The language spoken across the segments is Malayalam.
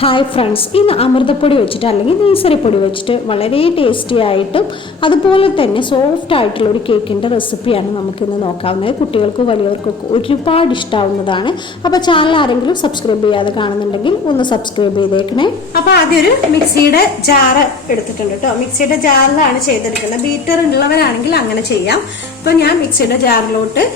ഹായ് ഫ്രണ്ട്സ്, ഇന്ന് അമൃതപ്പൊടി വെച്ചിട്ട് അല്ലെങ്കിൽ നേഴ്സറിപ്പൊടി വെച്ചിട്ട് വളരെ ടേസ്റ്റി ആയിട്ടും അതുപോലെ തന്നെ സോഫ്റ്റ് ആയിട്ടുള്ള ഒരു കേക്കിൻ്റെ റെസിപ്പിയാണ് നമുക്കിന്ന് നോക്കാവുന്നത്. കുട്ടികൾക്കും വലിയവർക്കൊക്കെ ഒരുപാട് ഇഷ്ടമാവുന്നതാണ്. അപ്പോൾ ചാനൽ ആരെങ്കിലും സബ്സ്ക്രൈബ് ചെയ്യാതെ കാണുന്നുണ്ടെങ്കിൽ ഒന്ന് സബ്സ്ക്രൈബ് ചെയ്തേക്കണേ. അപ്പോൾ ആദ്യം ഒരു മിക്സിയുടെ ജാറ് എടുത്തിട്ടുണ്ട് കേട്ടോ. മിക്സിയുടെ ജാറിലാണ് ചെയ്തെടുക്കുന്നത്. ബീറ്റർ ഉള്ളവരാണെങ്കിൽ അങ്ങനെ ചെയ്യാം. അപ്പോൾ ഞാൻ മിക്സിയുടെ ജാറിലോട്ട്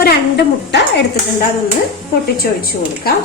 ഒരു 2 മുട്ട എടുത്തിട്ടുണ്ട്. അതൊന്ന് പൊട്ടിച്ചൊഴിച്ചു കൊടുക്കാം.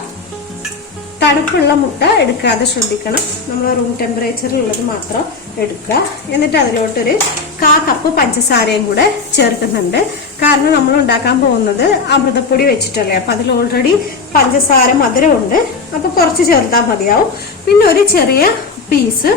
തണുപ്പുള്ള മുട്ട എടുക്കാതെ ശ്രദ്ധിക്കണം. നമ്മൾ റൂം ടെമ്പറേച്ചറിലുള്ളത് മാത്രം എടുക്കുക. എന്നിട്ട് അതിലോട്ടൊരു 1/4 കപ്പ് പഞ്ചസാരയും കൂടെ ചേർക്കുന്നുണ്ട്. കാരണം നമ്മൾ ഉണ്ടാക്കാൻ പോകുന്നത് അമൃതപ്പൊടി വെച്ചിട്ടല്ലേ. അപ്പം അതിൽ ഓൾറെഡി പഞ്ചസാര മധുരമുണ്ട്. അപ്പോൾ കുറച്ച് ചേർത്താൽ മതിയാവും. പിന്നെ ഒരു ചെറിയ പീസ്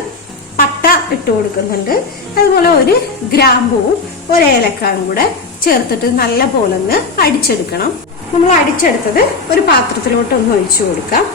പട്ട ഇട്ട് കൊടുക്കുന്നുണ്ട്. അതുപോലെ ഒരു ഗ്രാമ്പൂവും ഒരു ഏലക്കായും കൂടെ ചേർത്തിട്ട് നല്ല പോലെ ഒന്ന് അടിച്ചെടുക്കണം. നമ്മൾ അടിച്ചെടുത്തത് ഒരു പാത്രത്തിലോട്ട് ഒന്ന് ഒഴിച്ചു കൊടുക്കാം.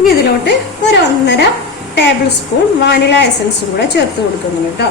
ഇനി ഇതിലോട്ട് ഒരു 1.5 ടേബിൾ സ്പൂൺ വാനില എസൻസും കൂടെ ചേർത്ത് കൊടുക്കുന്നുണ്ട് കേട്ടോ.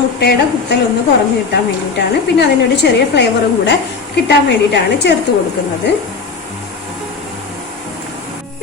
മുട്ടയുടെ കുത്തലൊന്ന് കുറഞ്ഞു കിട്ടാൻ വേണ്ടിയിട്ടാണ്. പിന്നെ അതിനൊരു ചെറിയ ഫ്ലേവറും കൂടെ കിട്ടാൻ വേണ്ടിയിട്ടാണ് ചേർത്ത് കൊടുക്കുന്നത്.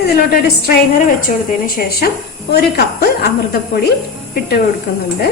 ഇതിലോട്ടൊരു സ്ട്രെയിനർ വെച്ചു കൊടുത്തതിന് ശേഷം 1 കപ്പ് അമൃതപ്പൊടി ഇട്ട് കൊടുക്കുന്നുണ്ട്.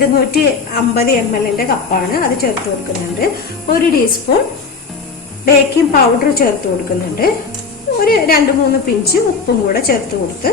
250 ml കപ്പാണ്, അത് ചേർത്ത് കൊടുക്കുന്നുണ്ട്. 1 ടീസ്പൂൺ ബേക്കിംഗ് പൗഡർ ചേർത്ത് കൊടുക്കുന്നുണ്ട്. ഒരു 2-3 പിഞ്ച് ഉപ്പും കൂടെ ചേർത്ത് കൊടുത്ത്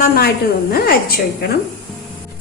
നന്നായിട്ട് ഒന്ന് അരിച്ചൊഴിക്കണം.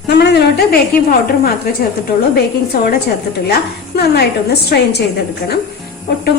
നമ്മളിതിലോട്ട് ബേക്കിംഗ് പൗഡർ മാത്രമേ ചേർത്തിട്ടുള്ളൂ, ബേക്കിംഗ് സോഡ ചേർത്തിട്ടില്ല. നന്നായിട്ടൊന്ന് സ്ട്രെയിൻ ചെയ്തെടുക്കണം. ഒട്ടും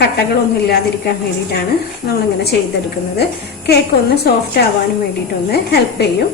കട്ടകളൊന്നും ഇല്ലാതിരിക്കാൻ വേണ്ടിയിട്ടാണ് നമ്മളിങ്ങനെ ചെയ്തെടുക്കുന്നത്. കേക്ക് ഒന്ന് സോഫ്റ്റ് ആവാനും വേണ്ടിയിട്ടൊന്ന് ഹെൽപ്പ് ചെയ്യും.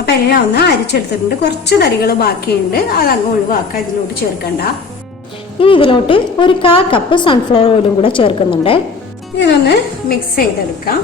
അപ്പൊ എല്ലാം ഒന്ന് അരിച്ചെടുത്തിട്ടുണ്ട്. കുറച്ച് തരികൾ ബാക്കിയുണ്ട്, അതങ്ങ് ഒഴിവാക്കാം, ഇതിലോട്ട് ചേർക്കണ്ട. ഇനി ഇതിലോട്ട് ഒരു 1/4 കപ്പ് സൺഫ്ലവർ ഓയിലും കൂടെ ചേർക്കുന്നുണ്ട്. ഇതൊന്ന് മിക്സ് ചെയ്തെടുക്കാം.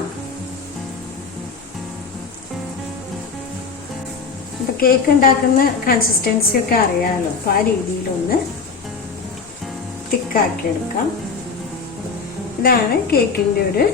ഇപ്പൊ കേക്ക് ഉണ്ടാക്കുന്ന കൺസിസ്റ്റൻസി ഒക്കെ അറിയാലോ. അപ്പൊ ആ രീതിയിലൊന്ന് തിക്കാക്കി എടുക്കാം. ഇതാണ് കേക്കിന്റെ ഒരു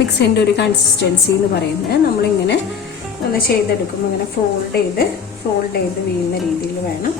മിക്സിന്റെ ഒരു കൺസിസ്റ്റൻസി എന്ന് പറയുന്നത്. നമ്മളിങ്ങനെ ഒന്ന് ചെയ്തെടുക്കുമ്പോൾ ഇങ്ങനെ ഫോൾഡ് ചെയ്ത് വീഴുന്ന രീതിയിൽ വേണം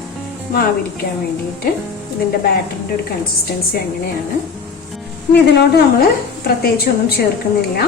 മാവിരിക്കാൻ വേണ്ടിയിട്ട്. ഇതിന്റെ ബാറ്ററിന്റെ ഒരു കൺസിസ്റ്റൻസി അങ്ങനെയാണ്. ഇനി ഇതിലോട്ട് നമ്മൾ പ്രത്യേകിച്ച് ഒന്നും ചേർക്കുന്നില്ല.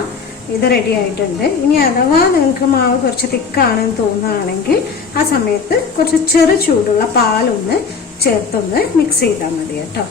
ഇത് റെഡി ആയിട്ടുണ്ട്. ഇനി അഥവാ നിങ്ങൾക്ക് മാവ് കുറച്ച് തിക്കാണെന്ന് തോന്നുകയാണെങ്കിൽ ആ സമയത്ത് കുറച്ച് ചെറു ചൂടുള്ള പാലൊന്ന് ചേർത്തൊന്ന് മിക്സ് ചെയ്താൽ മതി കേട്ടോ.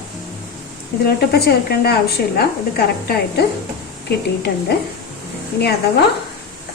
ഇതിലോട്ട് ഇപ്പം ചേർക്കേണ്ട ആവശ്യമില്ല, ഇത് കറക്റ്റായിട്ട് കിട്ടിയിട്ടുണ്ട്. ഇനി അഥവാ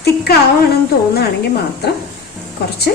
തിക്കാവണമെന്ന് തോന്നുകയാണെങ്കിൽ മാത്രം കുറച്ച്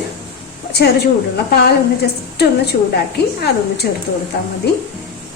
ചെറു ചൂടുള്ള പാലൊന്ന് ജസ്റ്റ് ഒന്ന് ചൂടാക്കി അതൊന്ന് ചേർത്ത് കൊടുത്താൽ മതി.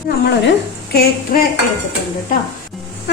നമ്മളൊരു കേക്ക് ട്രേ എടുത്തിട്ടുണ്ട് കേട്ടോ.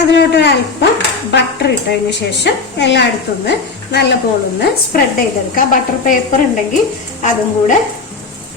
അതിലോട്ടൊരല്പം ബട്ടർ ഇട്ടതിന് ശേഷം എല്ലായിടത്തും ഒന്ന് നല്ല പോലെ ഒന്ന് സ്പ്രെഡ് ചെയ്തെടുക്കുക. ബട്ടർ പേപ്പർ ഉണ്ടെങ്കിൽ അതും കൂടെ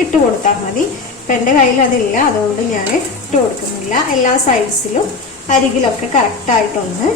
ഇട്ട് കൊടുത്താൽ മതി. ഇപ്പം എൻ്റെ കയ്യിൽ അതില്ല, അതുകൊണ്ട് ഞാൻ ഇട്ട് കൊടുക്കുന്നില്ല. എല്ലാ സൈഡ്സിലും അരികിലൊക്കെ കറക്റ്റായിട്ടൊന്ന്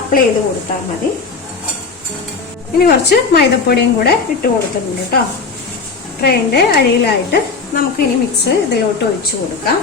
അപ്ലൈ ചെയ്ത് കൊടുത്താൽ മതി. ഇനി കുറച്ച് മൈദപ്പൊടിയും കൂടെ ഇട്ട് കൊടുക്കുന്നുണ്ട് കേട്ടോ. ട്രെയിൻ്റെ അടിയിലായിട്ട് നമുക്ക് ഇനി മിക്സ് ഇതിലോട്ട് ഒഴിച്ചു കൊടുക്കാം.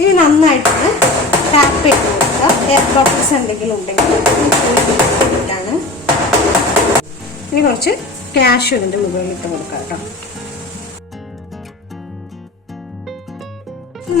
ഇനി നന്നായിട്ടൊന്ന് ടാപ്പ് ചെയ്ത് കൊടുക്കുക. എയർ ബബിൾസ് എന്തെങ്കിലും ഉണ്ടെങ്കിൽ ഇട്ടാണ്. ഇനി കുറച്ച് കാഷ്യൂ ഇതിൻ്റെ മുകളിൽ ഇട്ട് കൊടുക്കാം കേട്ടോ.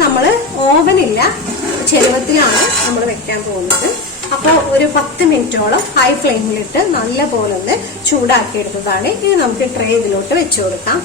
നമ്മൾ ഓവനില്ല, ചെരുവത്തിലാണ് നമ്മൾ വെക്കാൻ പോകുന്നത്. അപ്പോൾ ഒരു 10 മിനിറ്റോളം ഹൈ ഫ്ലെയിമിലിട്ട് നല്ല പോലെ ഒന്ന് ചൂടാക്കി എടുത്തതാണ്. ഇനി നമുക്ക് ട്രേ ഇതിലോട്ട് വെച്ചു കൊടുക്കാം.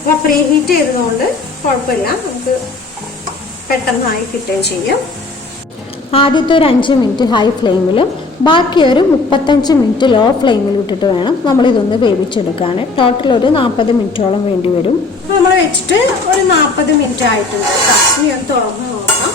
അപ്പോൾ പ്രീ ഹീറ്റ് ചെയ്തതുകൊണ്ട് കുഴപ്പമില്ല, നമുക്ക് പെട്ടെന്നായി കിട്ടുകയും ചെയ്യും. ആദ്യത്തെ ഒരു 5 മിനിറ്റ് ഹൈ ഫ്ലെയിമിലും ബാക്കി ഒരു 35 മിനിറ്റ് ലോ ഫ്ലെയിമിലും ഇട്ടിട്ട് വേണം നമ്മളിതൊന്ന് വേവിച്ചെടുക്കാൻ. ടോട്ടൽ ഒരു 40 മിനിറ്റോളം വേണ്ടി വരും. നമ്മൾ വെച്ചിട്ട് ഒരു 40 മിനിറ്റ് ആയിട്ടുണ്ട്. ഇനി ഒന്ന് തുറന്ന് നോക്കാം.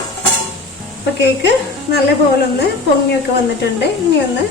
ഇപ്പൊ കേക്ക് നല്ല പോലെ ഒന്ന് പൊങ്ങിയൊക്കെ വന്നിട്ടുണ്ട്. ഇനി ഒന്ന്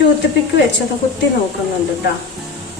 ടൂത്ത് പിക്ക് വെച്ചൊന്ന് കുത്തി നോക്കുന്നുണ്ട് കേട്ടോ.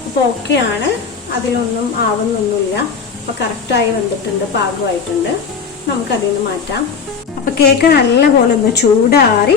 അപ്പൊ ഓക്കെയാണ്, അതിലൊന്നും ആവുന്നൊന്നുമില്ല. അപ്പൊ കറക്റ്റായി വന്നിട്ടുണ്ട്, പാകമായിട്ടുണ്ട്. നമുക്കതിൽ നിന്ന് മാറ്റാം. അപ്പൊ കേക്ക് നല്ല പോലെ ഒന്ന് ചൂടാറി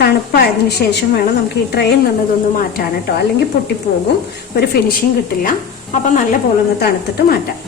തണുപ്പായതിനു ശേഷം വേണം നമുക്ക് ഈ ട്രെയിൽ നിന്നതൊന്ന് മാറ്റാൻ കേട്ടോ. അല്ലെങ്കിൽ പൊട്ടിപ്പോകും, ഒരു ഫിനിഷിങ് കിട്ടില്ല. അപ്പൊ നല്ല പോലെ ഒന്ന് തണുത്തിട്ട് മാറ്റാം.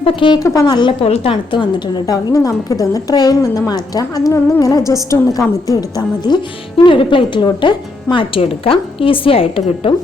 അപ്പോൾ കേക്ക് ഇപ്പോൾ നല്ലപോലെ തണുത്ത് വന്നിട്ടുണ്ട് കേട്ടോ. ഇനി നമുക്കിതൊന്ന് ട്രേയിൽ നിന്ന് മാറ്റാം. അതിനൊന്ന് ഇങ്ങനെ ജസ്റ്റ് ഒന്ന് കമിഴ്ത്തി എടുത്താൽ മതി. ഇനി ഒരു പ്ലേറ്റിലോട്ട് മാറ്റിയെടുക്കാം. ഈസി ആയിട്ട് കിട്ടും.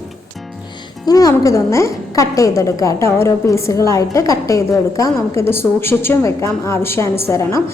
ഇനി നമുക്കിതൊന്ന് കട്ട് ചെയ്തെടുക്കാം കേട്ടോ. ഓരോ പീസുകളായിട്ട് കട്ട് ചെയ്തെടുക്കാം. നമുക്കിത് സൂക്ഷിച്ചും വെക്കാം ആവശ്യാനുസരണം.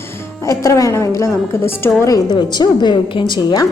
എത്ര വേണമെങ്കിലും നമുക്കിത് സ്റ്റോർ ചെയ്ത് വെച്ച് ഉപയോഗിക്കുകയും ചെയ്യാം.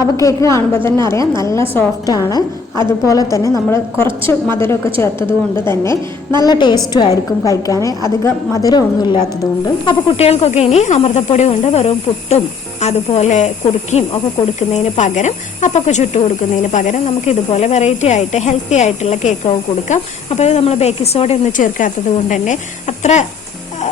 അപ്പോൾ കേക്ക് കാണുമ്പോൾ തന്നെ അറിയാം നല്ല സോഫ്റ്റാണ്. അതുപോലെ തന്നെ നമ്മൾ കുറച്ച് മധുരമൊക്കെ ചേർത്തത് കൊണ്ട് തന്നെ നല്ല ടേസ്റ്റും ആയിരിക്കും കഴിക്കാൻ, അധികം മധുരമൊന്നും ഇല്ലാത്തത് കൊണ്ട്. അപ്പോൾ കുട്ടികൾക്കൊക്കെ ഇനി അമൃതപ്പൊടി കൊണ്ട് വെറും പുട്ടും അതുപോലെ കുറുക്കിയും ഒക്കെ കൊടുക്കുന്നതിന് പകരം, അപ്പൊക്കെ ചുട്ട് കൊടുക്കുന്നതിന് പകരം നമുക്ക് ഇതുപോലെ വെറൈറ്റി ആയിട്ട് ഹെൽത്തി ആയിട്ടുള്ള കേക്കൊക്കെ കൊടുക്കാം. അപ്പോൾ ഇത് നമ്മൾ ബേക്കിംഗ് സോഡ ഒന്നും ചേർക്കാത്തത് കൊണ്ട് തന്നെ അത്ര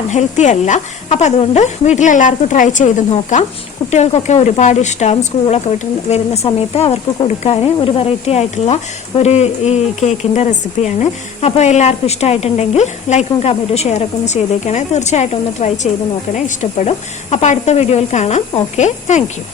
അൺഹെൽത്തി അല്ല. അപ്പോൾ അതുകൊണ്ട് വീട്ടിലെല്ലാവർക്കും ട്രൈ ചെയ്ത് നോക്കാം. കുട്ടികൾക്കൊക്കെ ഒരുപാട് ഇഷ്ടമാവും. സ്കൂളൊക്കെ വരുന്ന സമയത്ത് അവർക്ക് കൊടുക്കാൻ ഒരു വെറൈറ്റി ആയിട്ടുള്ള ഒരു ഈ കേക്കിൻ്റെ റെസിപ്പിയാണ്. അപ്പോൾ എല്ലാവർക്കും ഇഷ്ടമായിട്ടുണ്ടെങ്കിൽ ലൈക്കും കമൻറ്റും ഷെയറൊക്കെ ഒന്ന് ചെയ്തേക്കണേ. തീർച്ചയായിട്ടും ഒന്ന് ട്രൈ ചെയ്ത് നോക്കണേ, ഇഷ്ടപ്പെടും. അപ്പോൾ അടുത്ത വീഡിയോയിൽ കാണാം. Okay, thank you.